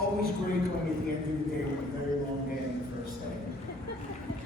always great going at the end of the day with a very long day on the first day.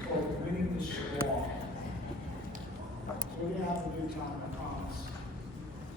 Called winning the slog. So we're going to have a good time, I promise.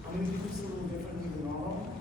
I'm going to do this a little differently than normal.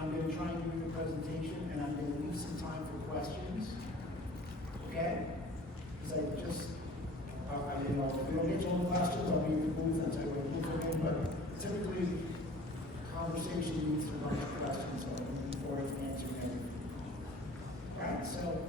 I'm going to try and do the presentation, and I'm going to leave some time for questions. Okay? Because I just, if we don't get to all the questions, I'll be in the booth and say, we're moving, but typically, conversation leads to a bunch of questions, so I'm looking forward to answering everything. Right, so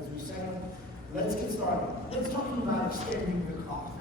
as we said, let's get started. Let's talk about extending the clock.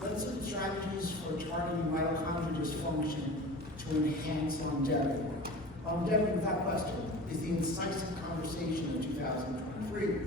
Let's look at strategies for targeting mitochondrial dysfunction to enhance longevity. Longevity, without question, is the incisive conversation of 2023,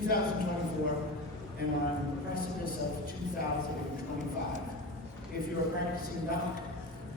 2024, and we're on the precipice of 2025. If you're a practicing doc,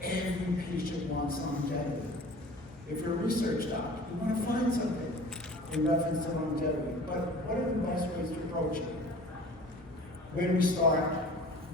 every patient wants longevity. If you're a research doc, you want to find something in reference to longevity. But what are the best ways to approach it? Where do we start?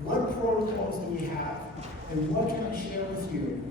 What protocols do we have? And what can I share with you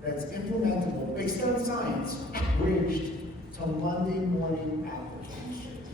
that's implementable, based on science, bridged to Monday morning application?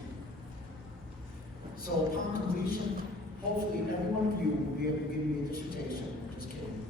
So upon completion, hopefully every one of you will be able to give me a dissertation. Just kidding.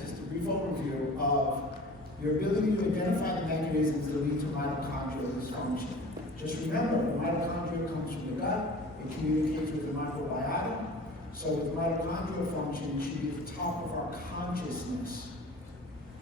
Just a brief overview of your ability to identify the mechanisms that lead to mitochondrial dysfunction. Just remember, the mitochondria comes from the gut. It communicates with the microbiota. So with mitochondrial function, it should be at the top of our consciousness.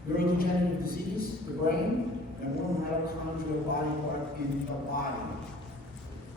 Neurodegenerative disease, the brain, and one mitochondrial body part in the body.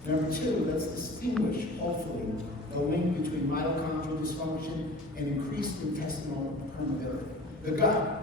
Number two, let's distinguish, hopefully, the link between mitochondrial dysfunction and increased intestinal permeability. The gut.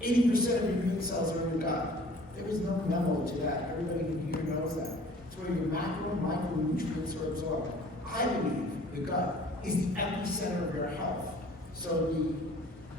80% of your immune cells are in the gut. There is no memo to that. Everybody here knows that. It's where your macro and micronutrients are absorbed. I believe the gut is the epicenter of your health. So the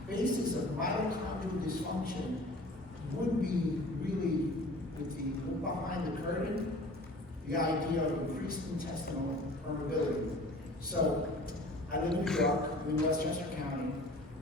basis of mitochondrial dysfunction would be really, with the look behind the curtain, the idea of increased intestinal permeability. So I live in New York, in Westchester County.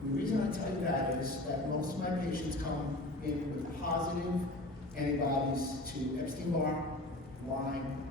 The reason I tell you that is that most of my patients come in with positive antibodies to Epstein-Barr, Lyme,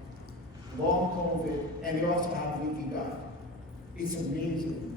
long COVID, and they also have leaky gut. It's amazing.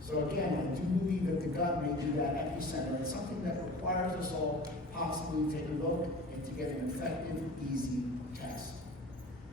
So again, I do believe that the gut may be that epicenter. It's something that requires us all possibly to take a look and to get an effective, easy test.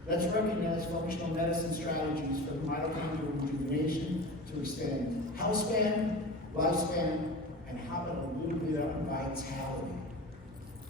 Let's recognize functional medicine strategies for mitochondrial rejuvenation to extend healthspan, lifespan, and how about a little bit of vitality.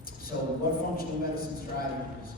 So what functional medicine strategies?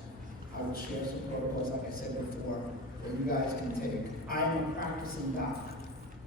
I will share some protocols, like I said before, that you guys can take. I'm a practicing doc.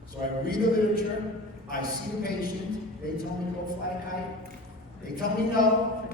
So I read the literature, I see the patient, they tell me to go fly a kite, they tell me no,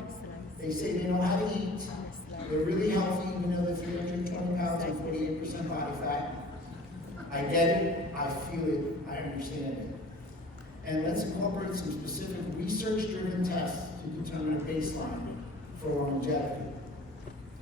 they say they know how to eat, they're really healthy, even though they're 320 pounds and 48% body fat. I get it, I feel it, I understand it. And let's incorporate some specific research-driven tests to determine a baseline for longevity.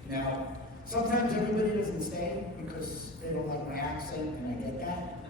Now, sometimes everybody doesn't stay because they don't like my accent, and I get that.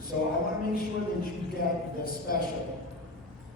So I want to make sure that you get the special.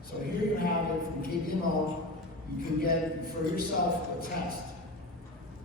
So here you have it from KBMO. You can get for yourself a test.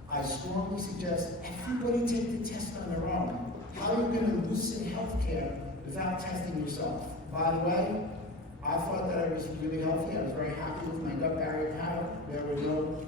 I strongly suggest everybody take the test on their own. How are you going to loosen healthcare without testing yourself? By the way, I thought that I was really healthy. I was very happy with my gut barrier pattern. There were no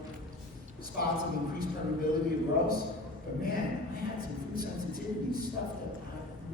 spots of increased permeability and growth. But man, I had some food sensitivity stuff that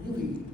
really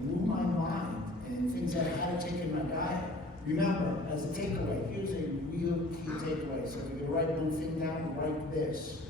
blew my mind, and things that I had to take in my diet. Remember, as a takeaway, here's a real key takeaway. So if you write one thing down, write this.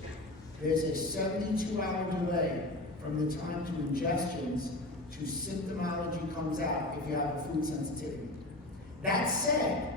There's a 72-hour delay from the time to ingestions to symptomology comes out if you have a food sensitivity. That said,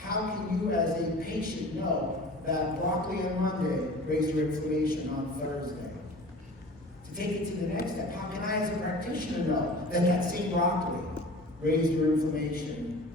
how can you as a patient know that broccoli on Monday raised your inflammation on Thursday? To take it to the next step, how can I as a practitioner know that that same broccoli raised your inflammation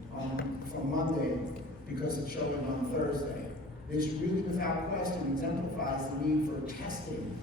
from Monday because it's showing on Thursday? This really, without question, exemplifies the need for testing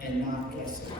and not guessing.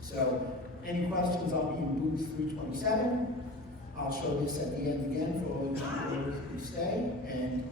So, any questions? I'll be in booth 327. I'll show this at the end again for all the people who stay, and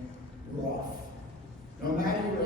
we're off. No matter your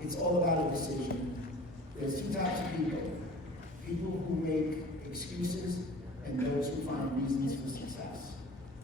it's all about a decision. There's two types of people. People who make excuses and those who find reasons for success.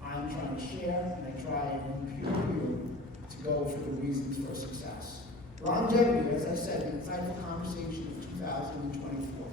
I'm trying to share, and I try and implore you to go for the reasons for success. Longevity, as I said, the insightful conversation of 2024.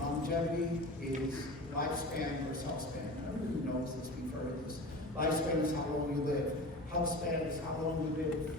Longevity is lifespan versus healthspan. Everybody knows this, we've heard this. Lifespan is how long you live. Healthspan is how long you live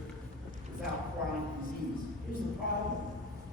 without chronic disease. Here's the problem.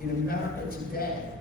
In America today,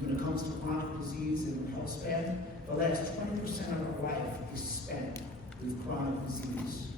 when it comes to chronic disease and healthspan, the last 20% of our life is spent with chronic disease,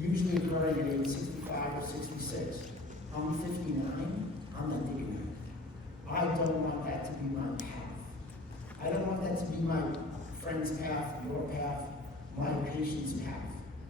usually occurring at age 65 or 66. I'm 59, I'm not digging that. I don't want that to be my path. I don't want that to be my friend's path, your path, my patient's path.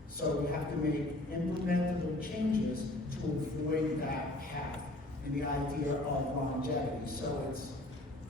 So we have to make implementable changes to avoid that path and the idea of longevity. So it's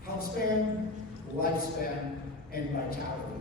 healthspan, lifespan, and vitality.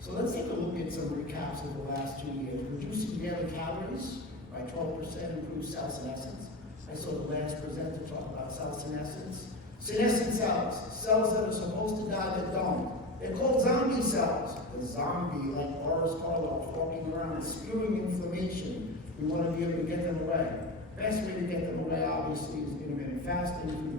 So let's take a look at some recaps of the last 2 years. Reducing daily calories by 12% improves cell senescence. I saw the last presenter talk about cell senescence. Senescent cells, cells that are supposed to die that don't. They're called zombie cells. The zombie, like Boris Karloff, walking around spewing inflammation. We want to be able to get them away. Best way to get them away, obviously, is intermittent fasting through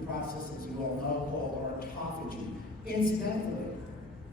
the process, as you all know, called autophagy. Incidentally,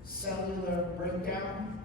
cellular breakdown,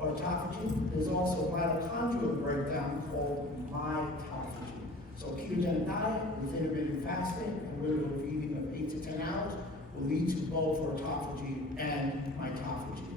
autophagy, there's also mitochondrial breakdown called mitophagy. So ketogenic diet with intermittent fasting and limited feeding of 8 to 10 hours will lead to both autophagy and mitophagy.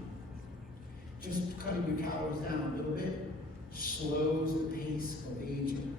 Just cutting your calories down a little bit slows the pace of aging.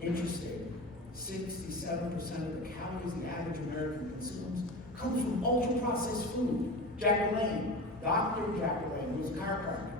Interesting, 67% of the calories the average American consumes comes from ultra-processed food. Jack LaLanne, Dr. Jack LaLanne, who's a chiropractor.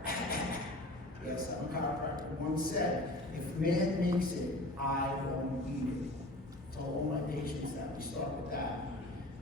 Yes, I'm a chiropractor. Once said, if man makes it, I won't eat it. Told all my patients that. We start with that.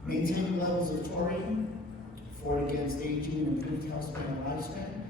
Maintaining levels of taurine for against aging and improved healthspan and lifespan.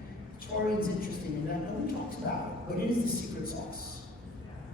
Taurine's interesting in that nobody talks about it, but it is the secret sauce.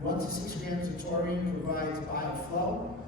1 to 6 grams of taurine provides bile flow,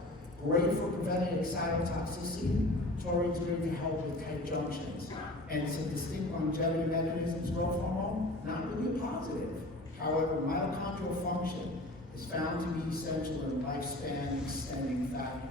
great for preventing excitotoxicity. Taurine's going to help with tight junctions. And some distinct longevity mechanisms, growth hormone, not really positive. However, mitochondrial function is found to be essential in lifespan extending factor.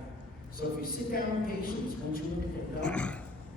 So if you sit down with patients, once you look at their gut,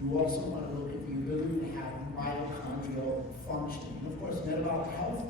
you also want to look at the ability to have mitochondrial function. And of course, metabolic health,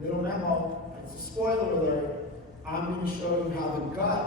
little memo, it's a spoiler alert, I'm going to show you how the gut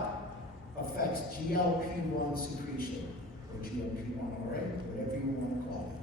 affects GLP-1 secretion, or GLP-1, all right, whatever you want to call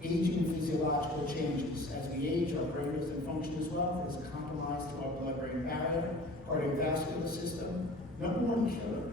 it. Aging physiological changes. As we age, our brain doesn't function as well. There's a compromise to our blood-brain barrier, cardiovascular system. Number one killer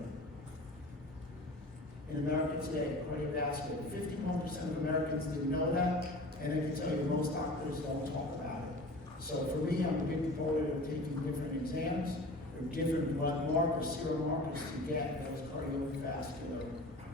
in America today, cardiovascular. 51% of Americans didn't know that, and I can tell you most doctors don't talk about it. So for me, I'm a big proponent of taking different exams or different blood markers, serum markers to get those cardiovascular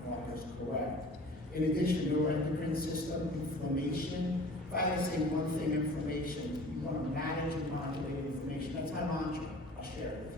markers correct. In addition, neuroendocrine system, inflammation. If I had to say one thing, inflammation, you want to manage and modulate inflammation. That's my mantra. I'll share it with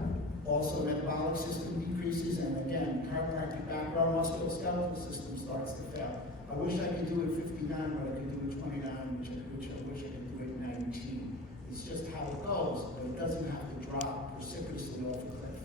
you. Also, metabolic system decreases, and again, chiropractic background, musculoskeletal system starts to fail. I wish I could do it 59, but I could do it 29, which I wish I could do it 19. It's just how it goes, but it doesn't have to drop precipitously off a cliff.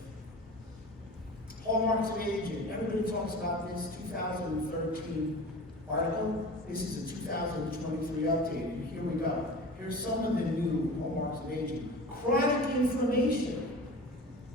Hallmarks of aging. Everybody talks about this 2013 article. This is a 2023 update, and here we go. Here's some of the new hallmarks of aging. Chronic inflammation.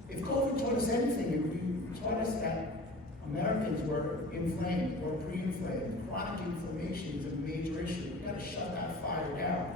If COVID taught us anything, it taught us that Americans were inflamed or pre-inflamed. Chronic inflammation is a major issue. We've got to shut that fire down.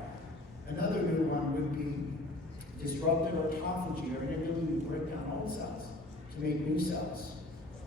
Another new one would be disrupted autophagy, or inability to break down old cells to make new cells.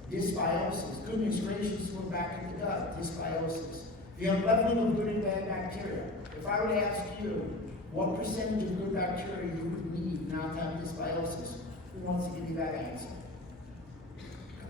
Dysbiosis. Goodness gracious, we're back in the gut. Dysbiosis. The unleavening of good and bad bacteria. If I were to ask you what percentage of good bacteria you would need not to have dysbiosis, who wants to give you that answer?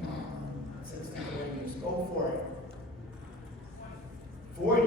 Come on, since not ladies, go for it. 40.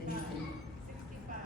Interesting. 65.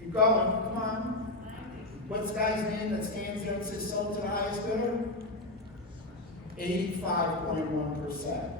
Keep going, come on. What's the guy's name that stands there and says sold to the highest bidder? 85.1%.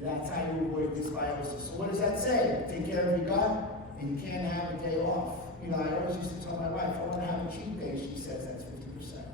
That's how you avoid dysbiosis. So what does that say? Take care of your gut, and you can't have a day off. You know, I always used to tell my wife, I want to have a cheat day. She says that's 50%.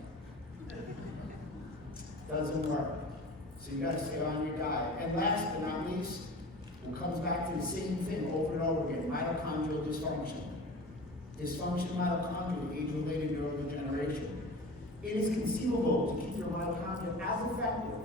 Doesn't work. So you got to stay on your diet. And last but not least, it comes back to the same thing over and over again, mitochondrial dysfunction. Dysfunction mitochondria, age-related neurodegeneration. It is conceivable to keep your mitochondria as effective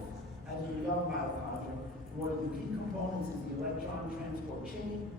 as your young mitochondria. One of the key components is the electron transport chain,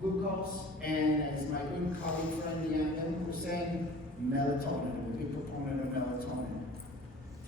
glucose, and as my good colleague friend Leanne was saying, melatonin. I'm a big proponent of melatonin.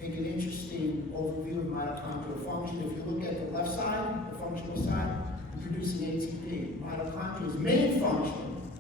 Take an interesting overview of mitochondrial function. If you look at the left side, the functional side, you're producing ATP. Mitochondria's main function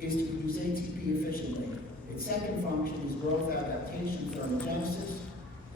is to produce ATP efficiently. Its second function is growth, adaptation, thermogenesis.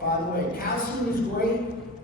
By the way, calcium is great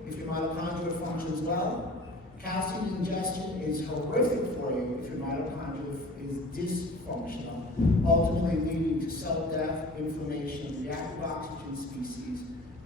if your mitochondria functions well. Calcium ingestion is horrific for you if your mitochondria is dysfunctional, ultimately leading to cell death, inflammation, reactive oxygen species,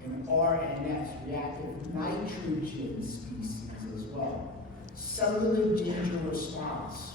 and RNS, reactive nitrogen species as well. Cellular danger response.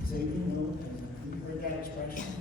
Does anybody know? Have you heard that expression?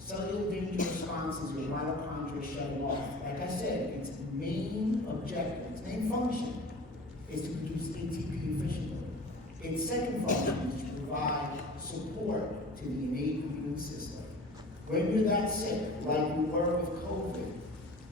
Cellular danger response is your mitochondria shutting off. Like I said, its main objective, its main function is to produce ATP efficiently. Its second function is to provide support to the innate immune system. When you're that sick, like you were with COVID,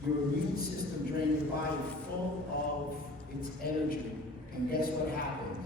your immune system drained your body full of its energy. And guess what happened?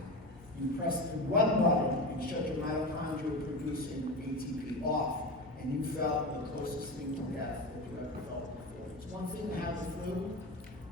You pressed the one button and shut your mitochondria producing ATP off, and you felt the closest thing to death that you ever felt before. It's one thing to have the flu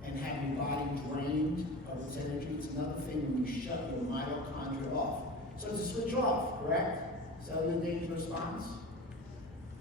and have your body drained of its energy. It's another thing when you shut your mitochondria off. So it's a switch off, correct? Cellular danger response.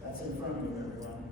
That's in front of you, everyone.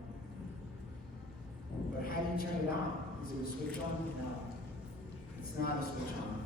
But how do you turn it on? Is it a switch on? No. It's not a switch on.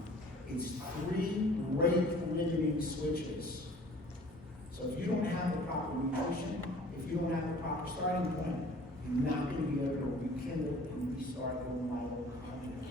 It's 3 rate-limiting switches. So if you don't have the proper nutrition, if you don't have the proper starting point, you're not going to be able to rekindle and restart your mitochondria.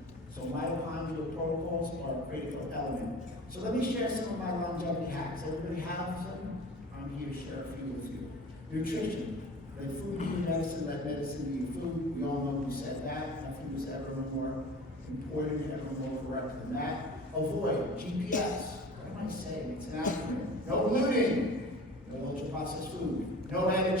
So mitochondrial protocols are a critical element. So let me share some of my longevity hacks. Everybody have them? I'm here to share a few with you. Nutrition. Let food be medicine, let medicine be food. We all know who said that. Nothing was ever more important, ever more correct than that. Avoid GPS. What am I saying? It's an acronym. No gluten. No ultra-processed food. No added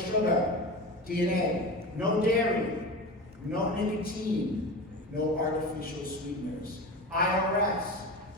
sugar. DNA. No dairy. No nicotine. No artificial sweeteners. IRS.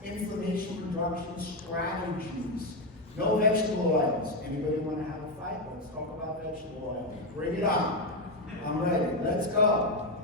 Inflammation reduction strategies. No vegetable oils. Anybody want to have a fight? Let's talk about vegetable oil. Bring it on. I'm ready. Let's go.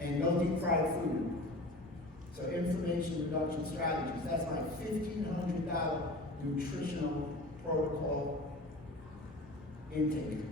And no deep fried food. So inflammation reduction strategies. That's my $1,500 nutritional protocol intake.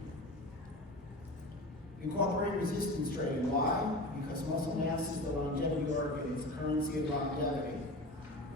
Incorporate resistance training. Why? Because muscle mass is the longevity organ. It's the currency of longevity.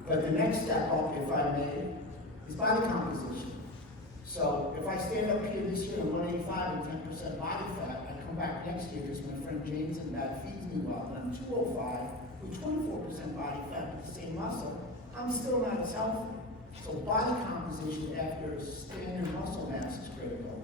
But the next step up, if I may, is body composition. So if I stand up here this year at 185 and 10% body fat, I come back next year because my friend James and that feeds me well, and I'm 205 with 24% body fat with the same muscle. I'm still not as healthy. So body composition after standard muscle mass is critical.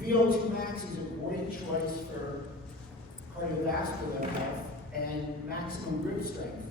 VO2 max is a great choice for cardiovascular health and maximum grip strength.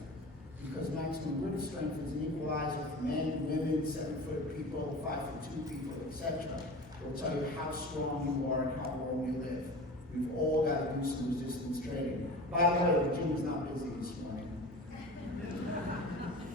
Because maximum grip strength is an equalizer for men, women, 7-foot people, 5'2" people, etc. It will tell you how strong you are and how long you live. We've all got to do some resistance training. By the way, the gym is not busy this morning.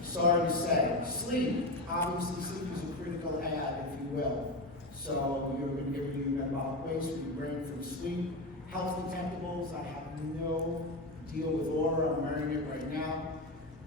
Sorry to say. Sleep. Obviously, sleep is a critical add, if you will. So you're going to get rid of your metabolic waste with your brain from sleep. Health detectables. I have no deal with Aura. I'm wearing it right now.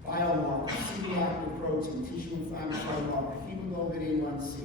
Biomarker, C-reactive protein, tissue inflammatory marker, hemoglobin A1C,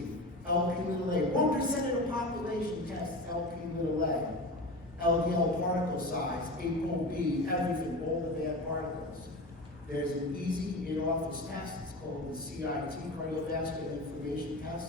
LP(a). 1% of the population tests LP(a). LDL particle size, ApoB, everything, all the bad particles. There's an easy in-office test. It's called the CIT, cardiovascular inflammation test.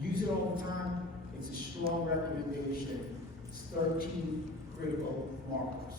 Use it all the time. It's a strong recommendation. It's 13 critical markers.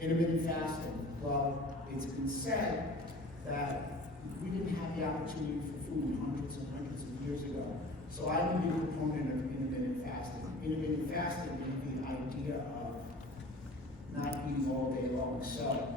Intermittent fasting. Well, it's been said that we didn't have the opportunity for food hundreds and hundreds of years ago. So I'm a big proponent of intermittent fasting. Intermittent fasting is the idea of not eating all day long. So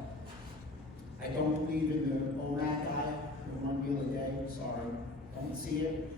I don't believe in the OMAD diet, the 1 meal a day. Sorry, I don't see it.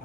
I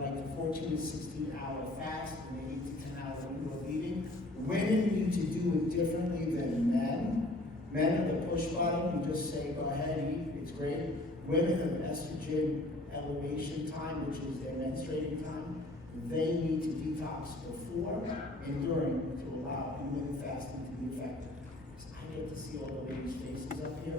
like the 14 to 16 hour fast and the 8 to 10 hour window of eating. Women need to do it differently than men. Men are the push button, you just say, go ahead, eat, it's great. Women have estrogen elevation time, which is their menstruating time. They need to detox before and during to allow intermittent fasting to be effective. I get to see all the ladies' faces up here.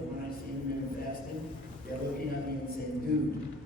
When I see intermittent fasting, they're looking at me and saying, dude,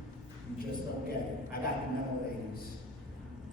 you just don't get it. I got the mental ladies.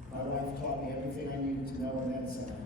My wife taught me everything I needed to know in that center.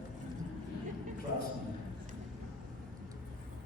Trust me.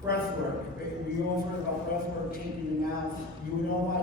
Breath work. We all heard about breath work, changing the mouth. You know why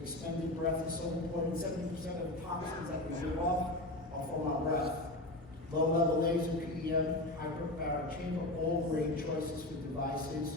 extended breath is so important. 70% of the toxins that we give off are from our breath. Low-level laser, PEM, hyperbaric chamber, all great choices for devices.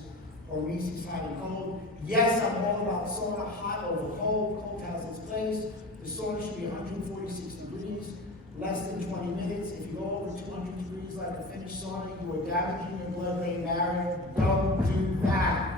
Hormesis, hot and cold. Yes, I'm all about sauna, hot over cold. Cold has its place. The sauna should be 146 degrees, less than 20 minutes. If you go over 200 degrees like a finished sauna, you are damaging your blood-brain barrier. Don't do that.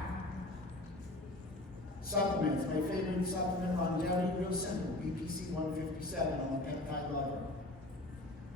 Supplements. My favorite supplement longevity, real simple. BPC 157. I'm a peptide lover.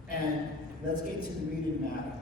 And let's get to the meat and matter.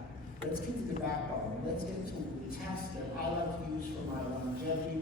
Let's get to the backbone. Let's get to the test that I like to use for my longevity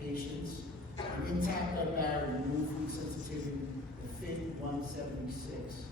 patients. An intact blood barrier, remove food sensitivity, the FIT 176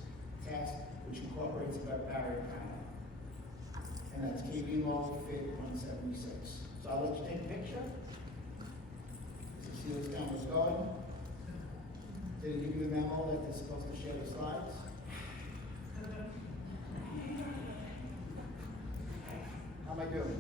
test, which incorporates a blood barrier panel. And that's KB long FIT 176. So I'll let you take a picture. So see where this camera's going. Did it give you a memo that they're supposed to share the slides? How am I doing?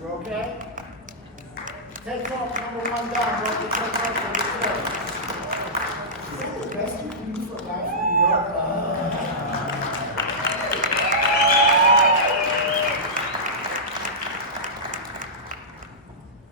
You're okay? TED Talk number 1 down. Welcome to TED Talk number 4. Is that the best you can do for a guy from New York?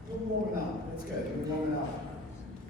We're warming up. That's good. We're warming up.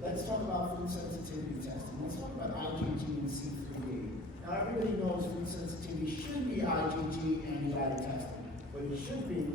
Let's talk about food sensitivity testing. Let's talk about IgG and C3D. Now, everybody knows food sensitivity should be IgG antibody testing. But it should be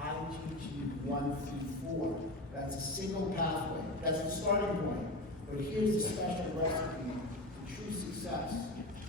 IgG 1 through 4. That's a single pathway. That's the starting point. But here's the special recipe for true success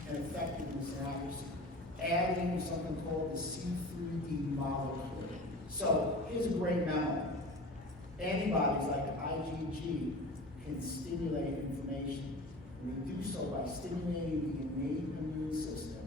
and effectiveness and accuracy. Adding something called the C3D molecule. So here's a great memo. Antibodies like IgG can stimulate inflammation. And we do so by stimulating the innate immune system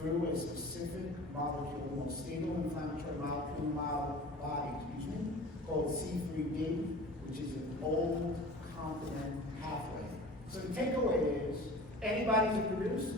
through a specific molecule, the most stable inflammatory molecule in our body, called C3D, which is an old complement pathway. So the takeaway is, antibodies are produced,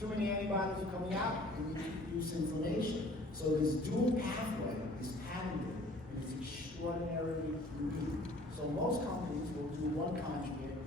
too many antibodies are coming out, and you produce inflammation. So this dual pathway is patented, and it's extraordinarily unique. So most companies will do one conjugate.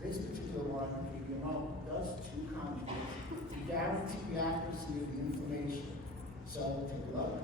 This particular one, KBMO, does 2 conjugates to guarantee the accuracy of the information. So take a look.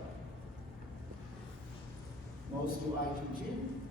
Most do IgG.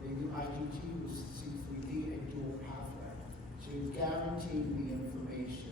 They do IgG with C3D, a dual pathway. So you're guaranteeing the information.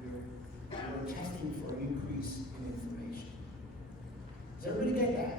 You're testing for an increase in information. Does everybody get that?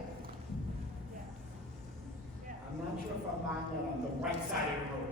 Yeah. I'm not sure if I'm buying that on the right side of the room.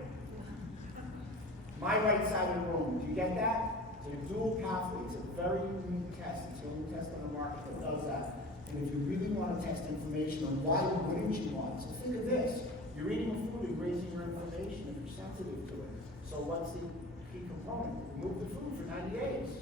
My right side of the room. Do you get that? It's a dual pathway. It's a very unique test. It's the only test on the market that does that. And if you really want to test information on why wouldn't you want? So think of this. You're eating a food and raising your inflammation if you're sensitive to it. So what's the key component? Remove the food for 90 days.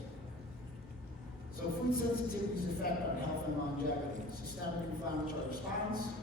So food sensitivity's effect on health and longevity. Systemic inflammatory response.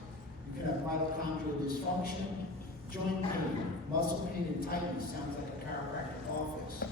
You can have mitochondrial dysfunction, joint pain, muscle pain and tightness. Sounds like a chiropractic office.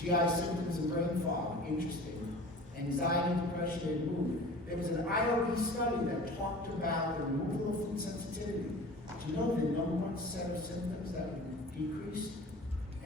GI symptoms and brain fog. Interesting. Anxiety, depression, and mood. There was an IOB study that talked about the removal of food sensitivity. Do you know the number 1 set of symptoms that were decreased?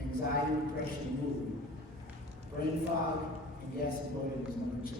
anxiety, depression, mood. Brain fog and gas and bloating is number 2.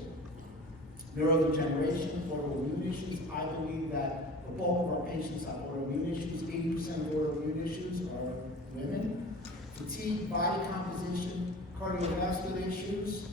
Neurodegeneration, autoimmune issues. I believe that the bulk of our patients have autoimmune issues. 80% of autoimmune issues are women. Fatigue, body composition, cardiovascular issues,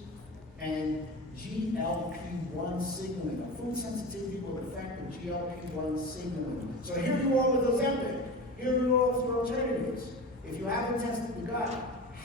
and GLP-1 signaling. Food sensitivity will affect the GLP-1 signaling. So here are all of those out there. Here are all of the alternatives. If you haven't tested the gut,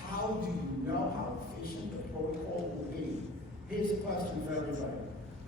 how do you know how efficient the protocol will be? Here's a question for everybody.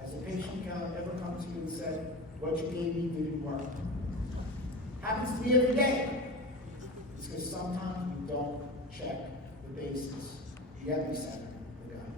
Has a patient ever come to you and said, what you gave me didn't work? Happens to me every day. It's because sometimes you don't check the basis, the epicenter, the gut.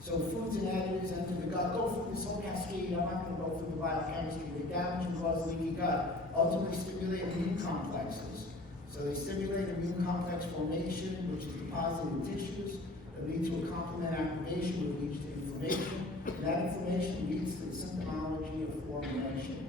So foods and additives enter the gut. Go through this whole cascade. I'm not going to go through the biochemistry. They damage and cause leaky gut. Ultimately stimulate immune complexes. So they stimulate immune complex formation, which is deposited in tissues, that lead to a complement activation, which leads to inflammation. And that inflammation leads to the symptomology of formulation.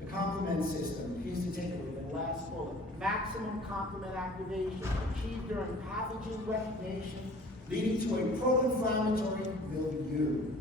The complement system, here's the takeaway, the last bullet. Maximum complement activation achieved during pathogen recognition, leading to a pro-inflammatory milieu.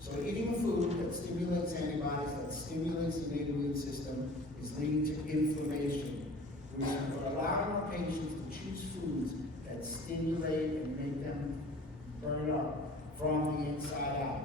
So eating a food that stimulates antibodies, that stimulates the innate immune system, is leading to inflammation. We're allowing our patients to choose foods that stimulate and make them burn up from the inside out.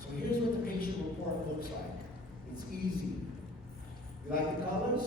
So here's what the patient report looks like. It's easy. You like the colors?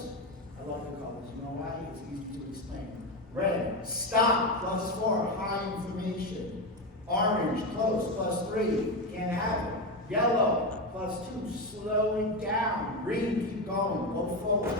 I love the colors. You know why? It's easy to explain. Red, stop, +4, high inflammation. Orange, close, +3, can't have it. Yellow, +2, slowing down. Green, keep going, go forward.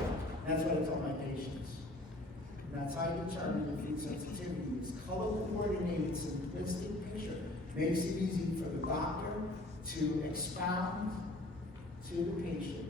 That's what I tell my patients. And that's how you determine the food sensitivity. This color-coordinated, simplistic picture makes it easy for the doctor to expound to the patient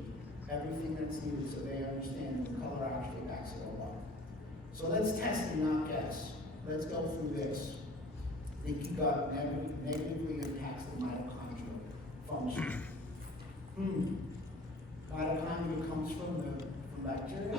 everything that's needed so they understand the color actually backs it all up. So let's test and not guess. Let's go through this. Leaky gut negatively impacts the mitochondrial function. Mitochondria comes from bacteria,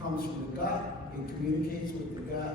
comes from the gut, it communicates with the gut.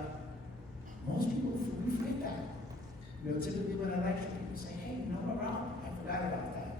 Most people, we forget that. You know, typically when I lecture, people say, hey, you know what, Rob? I forgot about that.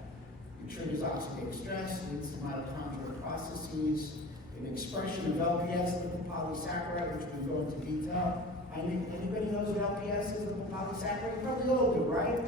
It triggers oxidative stress, leads to mitochondrial processes, an expression of LPS, lipopolysaccharide, which we'll go into detail. Anybody knows what LPS is, lipopolysaccharide? You probably all do, right?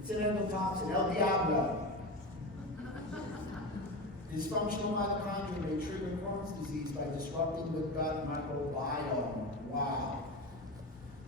It's an endotoxin, El Diablo. Dysfunctional mitochondria may trigger Crohn's disease by disrupting the gut microbiome. Wow.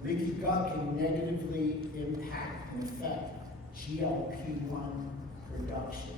Leaky gut can negatively impact and affect GLP-1 production.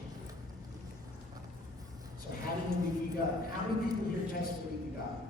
So having leaky gut, how many people here test for leaky gut?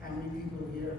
How many people here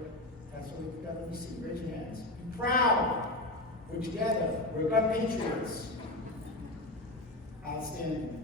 test for leaky gut? Let me see, raise your hands. Be proud. We're together. We're gut patriots. Outstanding.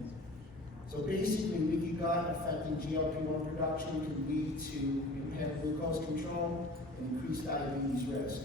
So basically, leaky gut affecting GLP-1 production can lead to impaired glucose control and increased diabetes risk.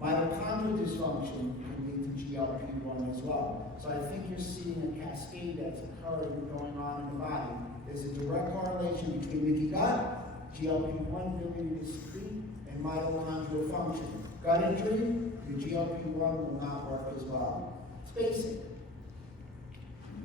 Mitochondrial dysfunction can lead to GLP-1 as well. So I think you're seeing a cascade that's occurring going on in the body. There's a direct correlation between leaky gut, GLP-1 ability to secrete, and mitochondrial function. Gut injury, your GLP-1 will not work as well. It's basic.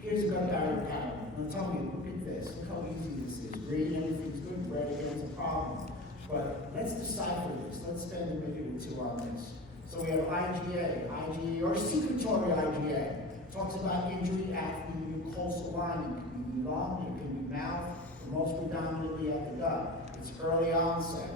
Here's a gut barrier pattern. Now tell me, look at this. Look how easy this is. Green, everything's good. Red, again, it's a problem. But let's decipher this. Let's spend a minute or two on this. So we have IgA or secretory IgA. Talks about injury after the mucosal lining. It can be lung, it can be mouth, but most predominantly at the gut. It's early onset.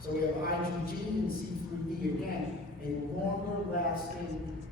So we have IgG and C through D again, a longer lasting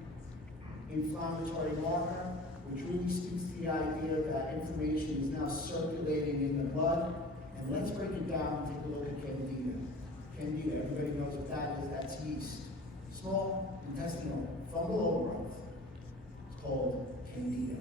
inflammatory marker, which really speaks to the idea that inflammation is now circulating in the blood. And let's break it down and take a look at Candida. Candida, everybody knows what that is. That's yeast. Small intestinal fungal overgrowth. It's called Candida.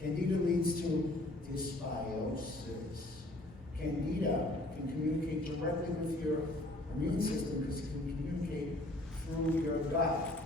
Candida leads to dysbiosis. Candida can communicate directly with your immune system because it can communicate through your gut.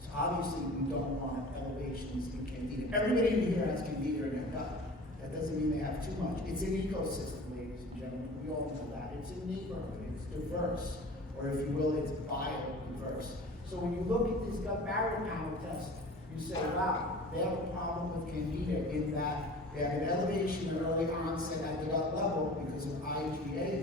So obviously we don't want elevations in Candida. Everybody in here has Candida in their gut. That doesn't mean they have too much. It's an ecosystem, ladies and gentlemen. We all know that. It's a neighborhood. It's diverse. Or if you will, it's biodiverse. So when you look at this gut barrier panel test, you say, wow, they have a problem with candida in that they have an elevation in early onset at the gut level because of IgA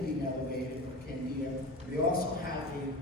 being elevated for candida. They also have an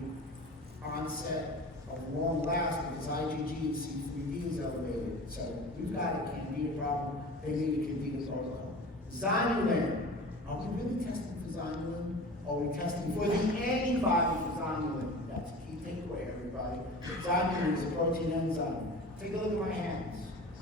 onset of long last because IgG and C3d is elevated. So we've got a candida problem. They need a candida protocol. Zonulin. Are we really testing for zonulin? Or are we testing for the antibody for zonulin? That's a key takeaway, everybody. Zonulin is a protein enzyme. Take a look at my hands.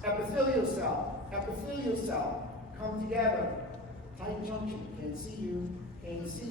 Epithelial cell, come together. Tight junction, can't see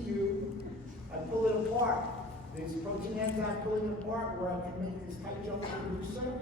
you. I pull it apart. There's a protein enzyme pulling it apart where I can make this tight junction looser.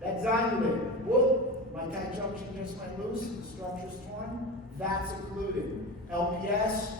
That's zonulin. Whoop, my tight junction just went loose, the structure's torn. That's occluded. LPS,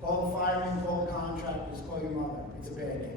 call the fireman, call the contractors, call your mother. It's a bad day.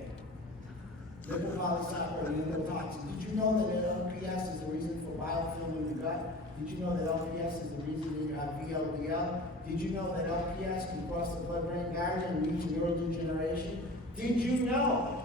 Lipopolysaccharide, endotoxin. Did you know that LPS is the reason for biofilm in the gut? Did you know that LPS is the reason you have VLDL? Did you know that LPS can cross the blood-brain barrier and lead to neurodegeneration? Did you know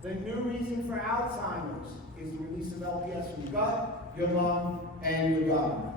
the new reason for Alzheimer's is the release of LPS from your gut, your lung, and your gum?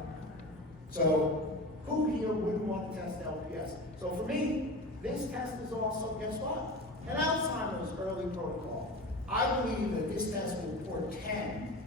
So who here wouldn't want to test LPS? So for me, this test is also, guess what? An Alzheimer's early protocol. I believe that this test will portend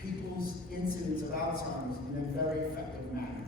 people's incidence of Alzheimer's in a very effective manner.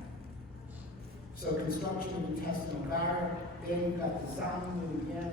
So construction of the intestinal barrier, then you've got the zonulin again,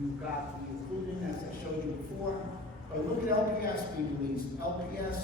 you've got the occludin, as I showed you before. But look at LPS being released. LPS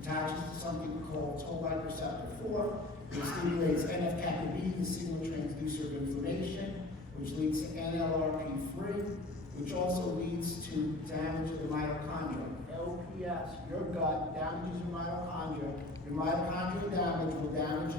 attaches to something called toll-like receptor 4, which stimulates NF-kappa B, the signal transducer of inflammation, which leads to NLRP3, which also leads to damage of the mitochondria. LPS, your gut damages your mitochondria. Your mitochondrial damage will damage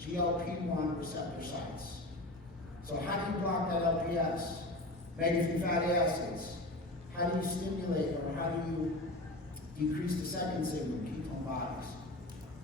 GLP-1 receptor sites. So how do you block that LPS? Omega-3 fatty acids. How do you stimulate or how do you decrease the second signal, ketone bodies?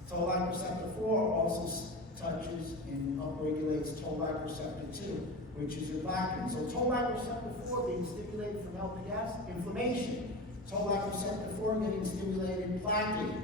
Toll-like receptor 4 also touches and upregulates toll-like receptor 2, which is your plaquing. So toll-like receptor 4 being stimulated from LPS, inflammation. Toll-like receptor 4 getting stimulated, plaquing.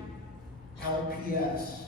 LPS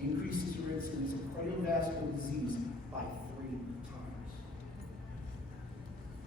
increases your incidence of cardiovascular disease by 3 times.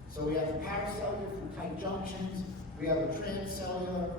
So we have the paracellular through tight junctions. We have a transcellular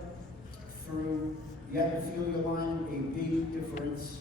through the epithelial line, a big difference.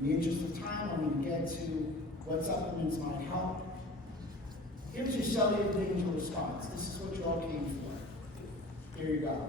In the interest of time, I'm going to get to what supplements might help. Here's your cellular danger response. This is what you all came for. Here you go.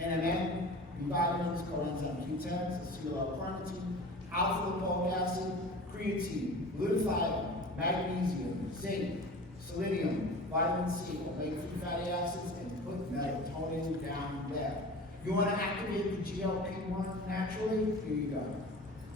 NMN, B vitamins, coenzyme Q10, acetyl-L-carnitine, alpha-lipoic acid, creatine, glutathione, magnesium, zinc, selenium, vitamin C, omega-3 fatty acids, and put melatonin down there. You want to activate the GLP-1 naturally? Here you go.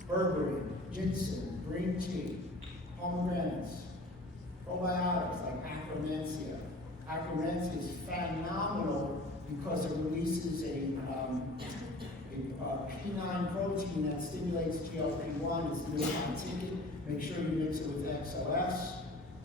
Berberine, ginseng, green tea, pomegranates, probiotics like Akkermansia. Akkermansia is phenomenal because it releases a P9 protein that stimulates GLP-1. It's the on ticket. Make sure you mix it with XOS.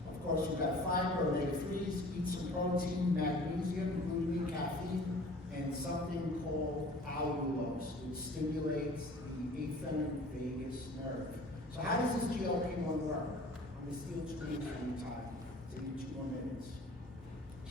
Of course, you've got fiber, omega-3s, eat some protein, magnesium, glutamine, caffeine, and something called allulose, which stimulates the afferent vagus nerve. So how does this GLP-1 work? I'm going to steal screen for you time. Take you 2 more minutes.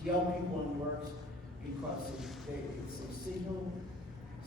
GLP-1 works because it's a signal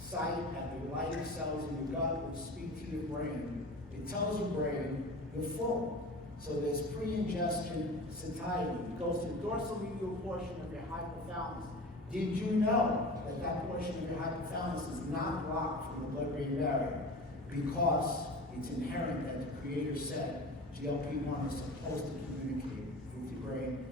site at the lighter cells in your gut which speak to your brain. It tells your brain you're full. So there's pre-ingestion satiety. It goes to the dorsal medial portion of your hypothalamus. Did you know that that portion of your hypothalamus is not blocked from the blood-brain barrier? Because it's inherent that the Creator said GLP-1 is supposed to communicate with your brain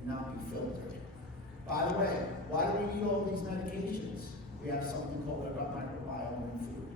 and not be filtered. By the way, why do we need all these medications? We have something called our gut microbiome in food.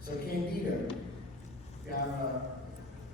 So candida, we have an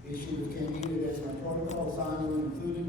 issue with candida. There's my protocol, zonulin included,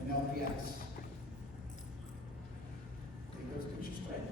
and LPS. Take those pictures straight.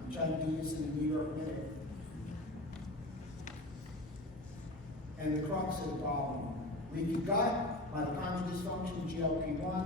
I'm trying to do this in the New York minute. and the crux of the problem. Leaky gut, mitochondrial dysfunction, GLP-1,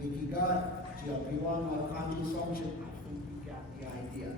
leaky gut, GLP-1, mitochondrial dysfunction. I think you got the idea.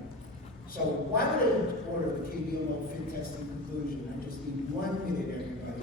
So why would I order the KBMO fit testing conclusion? I just need 1 minute, everybody.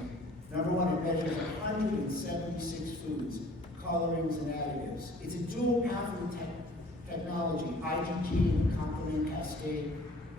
Number one, it measures 176 foods, colorings, and additives. It's a dual pathway technology, IgG and complement cascade.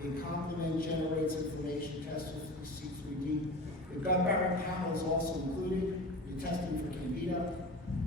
A complement generates inflammation, tests for C3D. The gut barrier panel is also included. You're testing for candida.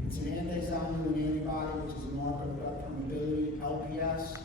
It's an anti-zonular antibody, which is a marker of gut permeability, LPS.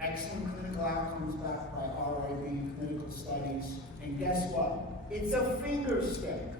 Excellent clinical outcomes backed by RIB clinical studies. And guess what? It's a finger stick.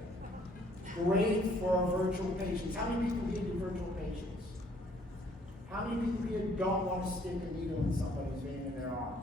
Great for virtual patients. How many people here do virtual patients? How many people here don't want to stick a needle in somebody's vein in their arm?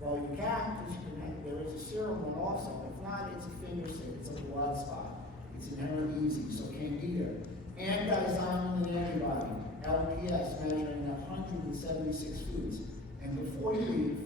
Well, you can, because there is a serum one also. If not, it's a finger stick. It's a blood spot. It's inherently easy. So candida. Anti-zonular antibody, LPS, measuring 176 foods. And before you leave,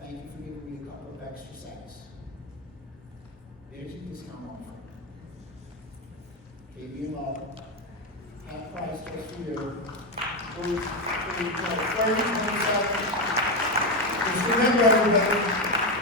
thank you for giving me a couple of extra cents. There's your discount offer. KBMO, half price just for you. Just remember, everybody,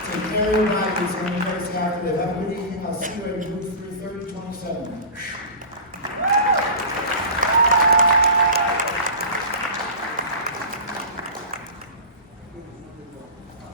take care of your bodies and your person out there. Have a good evening. I'll see you at booth 3027.